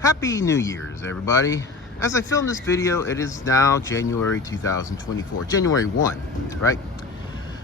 Happy New Year's, everybody. As I film this video, it is now January 2024, January 1, right?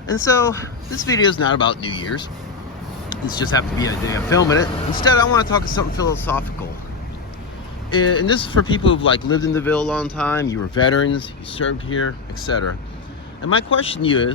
And so this video is not about New Year's. This just happened to be a day I'm filming it. Instead, I want to talk about something philosophical. And this is for people who've lived in the Ville a long time, you were veterans, you served here, etc. And my question to you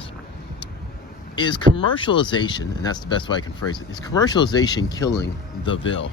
is commercialization, and that's the best way I can phrase it, is commercialization killing the Ville?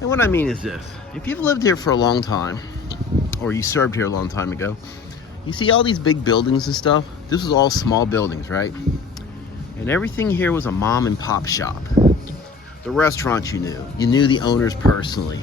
And what I mean is this: if you've lived here for a long time, or you served here a long time ago, you see all these big buildings and stuff. This was all small buildings, right? And everything here was a mom and pop shop. The restaurants you knew the owners personally.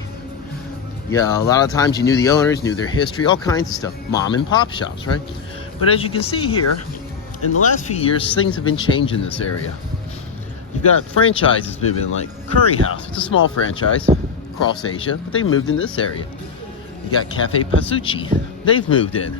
Yeah, a lot of times you knew the owners, knew their history, all kinds of stuff. Mom and pop shops, right? But as you can see here, in the last few years, things have been changing in this area. You've got franchises moving in, like Curry House. It's a small franchise across Asia, but they moved in this area. You got Cafe Pasucci. They've moved in.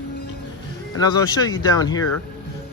And as I'll show you down here,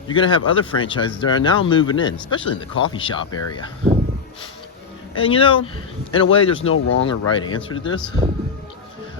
you're gonna have other franchises that are now moving in, especially in the coffee shop area. And you know, in a way, there's no wrong or right answer to this.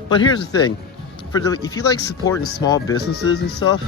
But here's the thing: if you like supporting small businesses and stuff,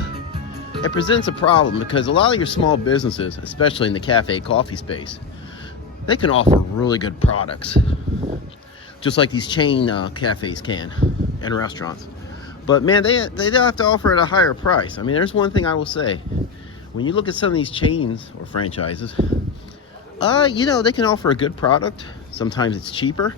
it presents a problem because a lot of your small businesses, especially in the cafe coffee space, they can offer really good products, just like these chain cafes can and restaurants. But man, they have to offer at a higher price. I mean, there's one thing I will say: when you look at some of these chains or franchises, you know, they can offer a good product. Sometimes it's cheaper,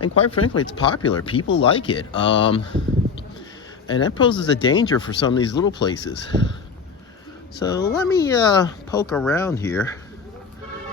and quite frankly, it's popular. People like it, and that poses a danger for some of these little places. So let me poke around here.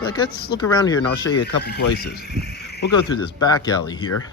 Let's look around here and I'll show you a couple places. We'll go through this back alley here.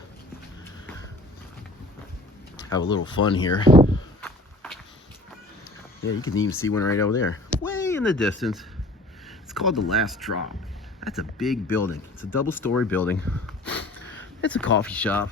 Have a little fun here. Yeah, you can even see one right over there, way in the distance. It's called The Last Drop. That's a big building. It's a double-story building. It's a coffee shop.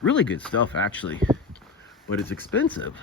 Really good stuff, actually, but it's expensive.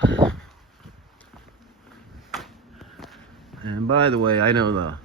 And by the way, I know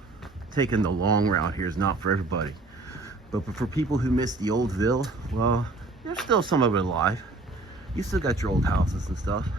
taking the long route here is not for everybody, but for people who miss the old Ville, well, there's still some of it alive. You still got your old houses and stuff.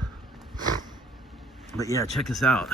But yeah, check this out.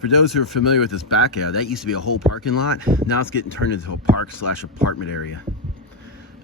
For those who are familiar with this back area, that used to be a whole parking lot. Now it's getting turned into a park/apartment area.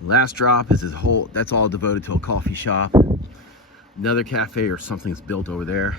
The Last Drop is that's all devoted to a coffee shop. Another cafe or something's built over there.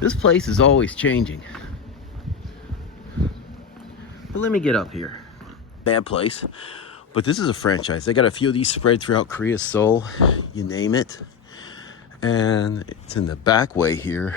This place is always changing. But let me get up here. Bad place, but this is a franchise. They got a few of these spread throughout Korea, Seoul, you name it. And it's in the back way here,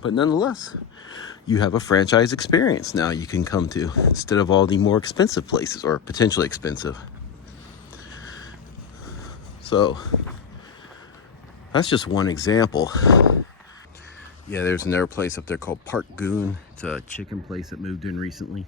but nonetheless, you have a franchise experience now you can come to instead of all the more expensive places, or potentially expensive. So that's just one example. Yeah, there's another place up there called Park Goon. It's a chicken place that moved in recently.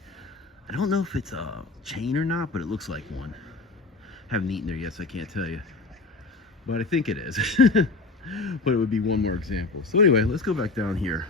I don't know if it's a chain or not, but it looks like one. Haven't eaten there yet, so I can't tell you. But I think it is. But it would be one more example. So anyway, let's go back down here.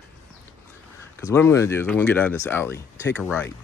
Because what I'm going to do is I'm going to get out of this alley, take a right.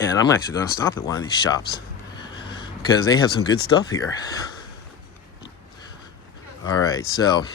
And I'm actually going to stop at one of these shops, because they have some good stuff here. All right, so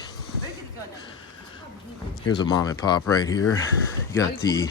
here's a mom and pop right here. You got the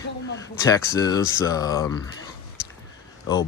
Texas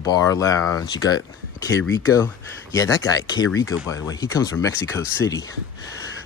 bar lounge. You got K Rico. Yeah, that guy K Rico, by the way, he comes from Mexico City,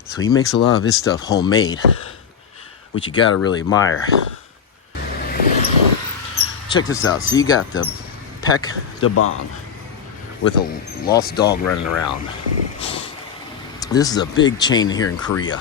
so he makes a lot of his stuff homemade, which you gotta really admire. Check this out. So you got the Pek de Bong with a lost dog running around. This is a big chain here in Korea.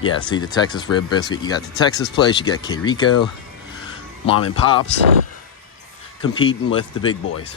Yeah, see the Texas rib biscuit. You got the Texas place, you got K Rico, mom and pops competing with the big boys.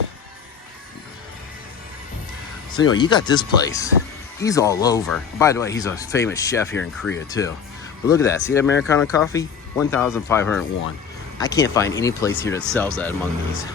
So anyway, you got this place. He's all over. By the way, he's a famous chef here in Korea too. But look at that. See that Americano coffee? 1,501. I can't find any place here that sells that among these.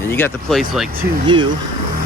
And you got the place like 2U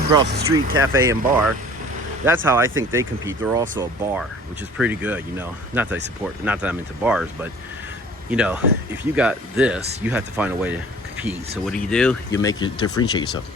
across the street, cafe and bar. That's how I think they compete. They're also a bar, which is pretty good, you know. Not that I'm into bars, but you know, if you got this, you have to find a way to compete. So what do? You differentiate yourself.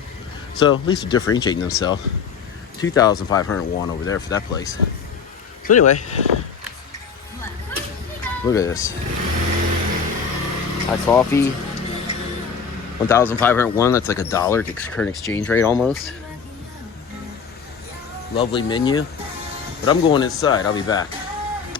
So at least they're differentiating themselves. 2,501 over there for that place. So anyway, look at this. High coffee, 1,501. That's like $1 current exchange rate almost. Lovely menu. But I'm going inside. I'll be back.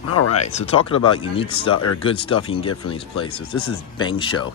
All right. So talking about unique stuff or good stuff you can get from these places. This is Bang Show.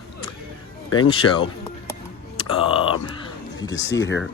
Bang Show. You can see it here.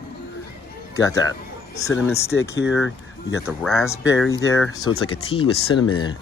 Got that cinnamon stick here. You got the raspberry there. So it's like a tea with cinnamon in it,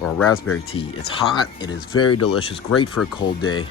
or a raspberry tea. It's hot. It is very delicious. Great for a cold day.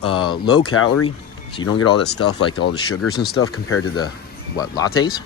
Low calorie, so you don't get all that stuff like all the sugars and stuff compared to the lattes.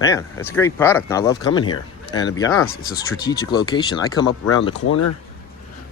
Man, it's a great product. And I love coming here. And to be honest, it's a strategic location. I come up around the corner.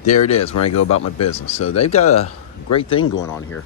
There it is when I go about my business. So they've got a great thing going on here.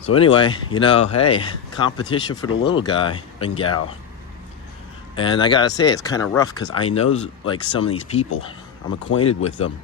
So anyway, you know, hey, competition for the little guy and gal. And I gotta say, it's kind of rough because I know like some of these people. I'm acquainted with them.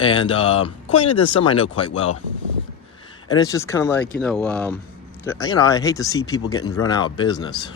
And acquainted and some I know quite well. And it's just kind of like, I hate to see people getting run out of business.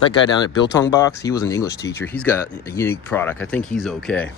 That guy down at Biltong Box, he was an English teacher. He's got a unique product. I think he's okay.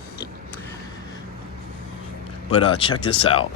But check this out.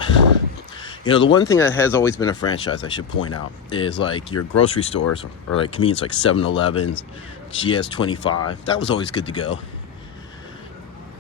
You know, the one thing that has always been a franchise, I should point out, is like your grocery stores or like convenience like 7-Elevens, GS25. That was always good to go.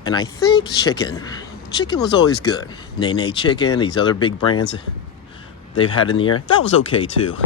And I think chicken was always good. Nene Chicken, these other big brands they've had in the air, that was okay too.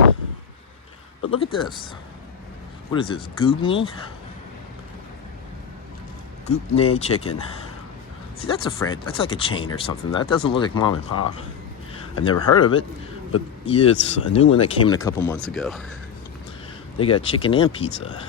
But look at this. What is this? Goobney Chicken. See, that's like a chain or something. That doesn't look like mom and pop. I've never heard of it, but it's a new one that came in a couple months ago. They got chicken and pizza.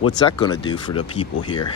What's that gonna do for the people here?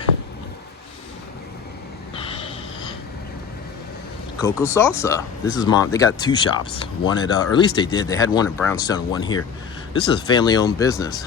Coco Salsa. This is mom. They got two shops. One at, or at least they did. They had one at Brownstone and one here. This is a family-owned business.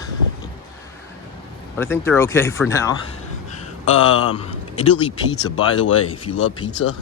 But I think they're okay for now. Italy Pizza, by the way, if you love pizza,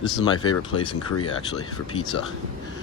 this is my favorite place in Korea, actually, for pizza.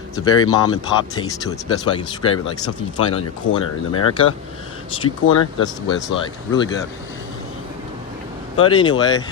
It's a very mom and pop taste to it. It's the best way I can describe it, like something you find on your corner in America. Street corner, that's what it's like. Really good. But anyway,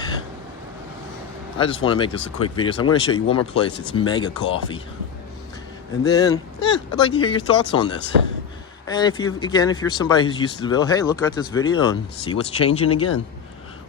I just want to make this a quick video. So I'm going to show you one more place. It's Mega Coffee. And then, I'd like to hear your thoughts on this. And if you're somebody who's used to the Ville, hey, look at this video and see what's changing again.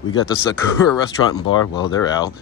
We got the Sakura restaurant and bar. Well, they're out.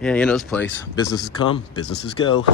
Yeah, you know this place. Businesses come, businesses go.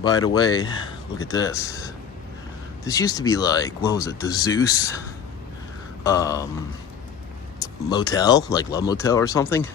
By the way, look at this. This used to be like, what was it? The Zeus motel, like Love Motel or something.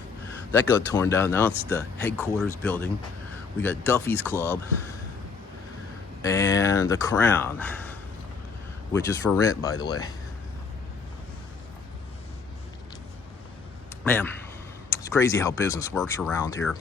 That got torn down. Now it's the headquarters building. We got Duffy's Club and the Crown, which is for rent, by the way. Man, it's crazy how business works around here.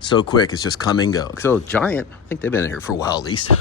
So quick, it's just come and go. So Giant, I think they've been in here for a while at least.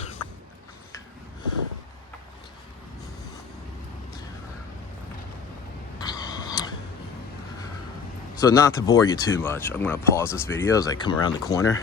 So not to bore you too much, I'm gonna pause this video as I come around the corner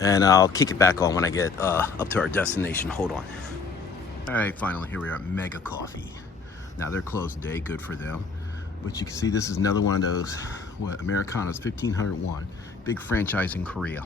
and I'll kick it back on when I get up to our destination. Hold on. All right, finally, here we are at Mega Coffee. Now they're closed today, good for them. But you can see this is another one of those, Americanos, 1,501, big franchise in Korea.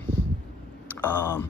You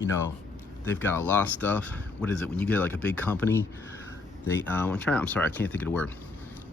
know, they've got a lot of stuff. What is it, when you get like a big company, they, I'm sorry, I can't think of the word.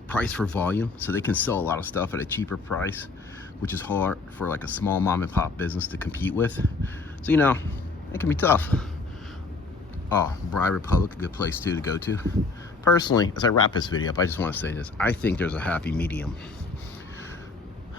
Price for volume, so they can sell a lot of stuff at a cheaper price, which is hard for like a small mom and pop business to compete with. So, you know, it can be tough. Oh, Bride Republic, a good place too to go to. Personally, as I wrap this video up, I just want to say this. I think there's a happy medium.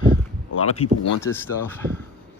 A lot of people want this stuff.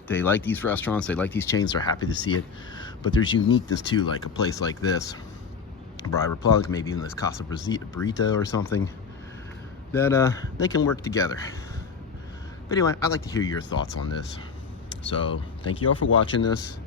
They like these restaurants, they like these chains, they're happy to see it. But there's uniqueness too, like a place like this, Bride Republic, maybe even this Casa Burrito or something, that they can work together. But anyway, I'd like to hear your thoughts on this. So thank you all for watching this.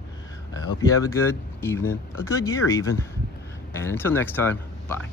I hope you have a good evening, a good year even. And until next time, bye.